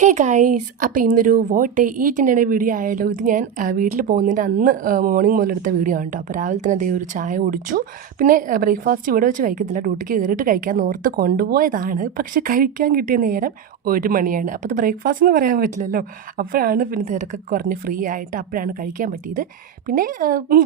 Hey guys, അപ്പോൾ ഇന്നൊരു vote ഈറ്റിൻ്റെ video ആയാലോ. ഇത് ഞാൻ വീട്ടിൽ പോകുന്നതിൻ്റെ അന്ന് മോർണിംഗ് മുതലെടുത്ത വീഡിയോ ആണ് കേട്ടോ. അപ്പോൾ രാവിലെ തന്നെ അതേ ഒരു ചായ കുടിച്ചു. പിന്നെ ബ്രേക്ക്ഫാസ്റ്റ് ഇവിടെ വെച്ച് കഴിക്കത്തില്ല, ഡ്യൂട്ടിക്ക് കയറിയിട്ട് കഴിക്കാൻ ഓർത്ത് കൊണ്ടുപോയതാണ്. പക്ഷേ കഴിക്കാൻ കിട്ടിയ നേരം 1 മണിയാണ്. അപ്പോൾ അത് ബ്രേക്ക്ഫാസ്റ്റ് എന്ന് പറയാൻ പറ്റില്ലല്ലോ. അപ്പോഴാണ് പിന്നെ തിരക്കൊക്കെ കുറഞ്ഞ് ഫ്രീ ആയിട്ട് അപ്പോഴാണ് കഴിക്കാൻ പറ്റിയത്. പിന്നെ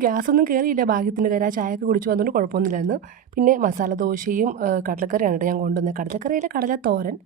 ഗ്യാസൊന്നും കയറിയില്ല, ഭാഗ്യത്തിൻ്റെ കാര്യം. ആ ചായയൊക്കെ കുടിച്ച് വന്നുകൊണ്ട് കുഴപ്പമൊന്നുമില്ലായിരുന്നു. പിന്നെ മസാല ദോശയും കടലക്കറിയാണ് കേട്ടോ ഞാൻ കൊണ്ടുവന്നത്. കടലക്കറിയിലെ കടലത്തോരൻ.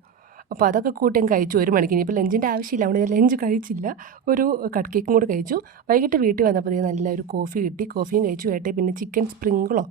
അപ്പോൾ അതൊക്കെ കൂട്ടി കഴിച്ചു 1 മണിക്ക്. ഇനിയിപ്പോൾ ലഞ്ചിൻ്റെ ആവശ്യമില്ല, അതുകൊണ്ട് ഞാൻ ലഞ്ച് കഴിച്ചില്ല. ഒരു കട്ട് കേക്കും കൂടെ കഴിച്ചു. വൈകിട്ട് വീട്ടിൽ വന്നപ്പോൾ നല്ലൊരു കോഫി കിട്ടി. കോഫിയും കഴിച്ചു. പിന്നെ ചിക്കൻ സ്പ്രിങ്കിളോ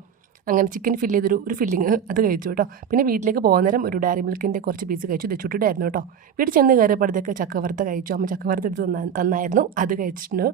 അങ്ങനെ ചിക്കൻ ഫില്ല് ചെയ്തൊരു ഫില്ലിങ് അത് കഴിച്ചു കേട്ടോ. പിന്നെ വീട്ടിലേക്ക് പോകുന്ന നേരം ഒരു ഡയറി മിൽക്കിൻ്റെ കുറച്ച് പീസ് കഴിച്ചു. ഇത് ചുട്ടിട്ടായിരുന്നു കേട്ടോ. വീട്ടിൽ ചെന്ന് കയറിയപ്പോഴത്തേക്ക് ചക്കവറുത്ത കഴിച്ചു. അമ്മ ചക്കവറുത്ത എടുത്ത് തന്നായിരുന്നു, അത് കഴിച്ചിട്ടുണ്ട്.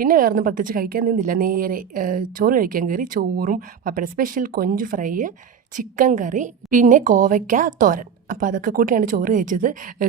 പിന്നെ വേറൊന്നും പ്രത്യേകിച്ച് കഴിക്കാൻ നിന്നില്ല. നേരെ ചോറ് കഴിക്കാൻ കയറി. ചോറും പപ്പട സ്പെഷ്യൽ, കൊഞ്ച് ഫ്രൈ, ചിക്കൻ കറി, പിന്നെ കോവയ്ക്ക തോരൻ. അപ്പോൾ അതൊക്കെ കൂട്ടിയാണ് ചോറ് കഴിച്ചത്.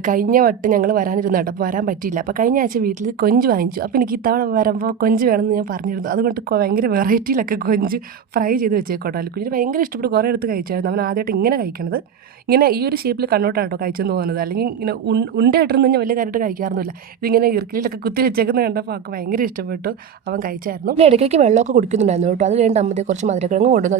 കഴിഞ്ഞ വട്ടം ഞങ്ങൾ വരാനിരുന്നു കേട്ടോ, അപ്പോൾ വരാൻ പറ്റിയില്ല. അപ്പോൾ കഴിഞ്ഞ ആഴ്ച വീട്ടിൽ കൊഞ്ച് വാങ്ങിച്ചു. അപ്പോൾ എനിക്ക് ഇത്തവണ വരുമ്പോൾ കൊഞ്ച് വേണമെന്ന് ഞാൻ പറഞ്ഞിരുന്നു. അതുകൊണ്ട് ഭയങ്കര വെറൈറ്റിയിലൊക്കെ കൊഞ്ച് ഫ്രൈ ചെയ്ത് വെച്ചേക്കോട്ടോ. കുഞ്ഞിന് ഭയങ്കര ഇഷ്ടപ്പെട്ട് കുറേ എടുത്ത് കഴിച്ചായിരുന്നു. അവൻ ആദ്യമായിട്ട് ഇങ്ങനെ കഴിക്കണത്. ഇങ്ങനെ ഈ ഒരു ഷേപ്പിൽ കണ്ണോട്ടാണ് കേട്ടോ കഴിച്ചെന്ന് പോകുന്നത്. അല്ലെങ്കിൽ ഇങ്ങനെ ഉണ്ടയിട്ടിരുന്ന് കഴിഞ്ഞാൽ വലിയ കാര്യമായിട്ട് കഴിക്കാറൊന്നുമില്ല. ഇതിങ്ങനെ ഇറുക്കിലൊക്കെ കുത്തി വെച്ചേക്കുന്നത് കണ്ടപ്പോൾ അവൾക്ക് ഭയങ്കര ഇഷ്ടപ്പെട്ടു. അവൻ കഴിച്ചായിരുന്നു. പിന്നെ ഇടയ്ക്ക് വെള്ളമൊക്കെ കുടിക്കുന്നുണ്ടായിരുന്നു കേട്ടോ. അത് കഴിഞ്ഞിട്ട് അമ്മത്തെ കുറച്ച് മധുരക്കിഴങ്ങ് കൊണ്ടുവന്നു.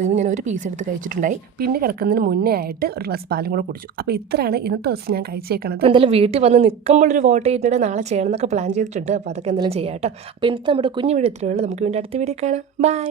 അതിന് ഞാൻ ഒരു പീസ് എടുത്ത് കഴിച്ചിട്ടുണ്ടായി. പിന്നെ കിടക്കുന്നതിന് മുന്നേ ആയിട്ട് ഒരു ഗ്ലാസ് പാലും കൂടെ കുടിച്ചു. അപ്പോൾ ഇത്രയാണ് ഇന്നത്തെ ദിവസം ഞാൻ കഴിച്ചേക്കണത്. എന്തായാലും വീട്ടിൽ വന്ന് നിൽക്കുമ്പോഴൊരു വോട്ട് ചെയ്തിട്ട് നാളെ ചെയ്യണം എന്നൊക്കെ പ്ലാൻ ചെയ്തിട്ടുണ്ട്. അപ്പോൾ അതൊക്കെ എന്തെങ്കിലും ചെയ്യാം കേട്ടോ. അപ്പോൾ ഇന്നത്തെ നമ്മുടെ കുഞ്ഞു വീഡിയോ ഇത്രയേ ഉള്ളൂ. നമുക്ക് വീണ്ടും അടുത്ത വീഡിയോ കാണാം. ബൈ.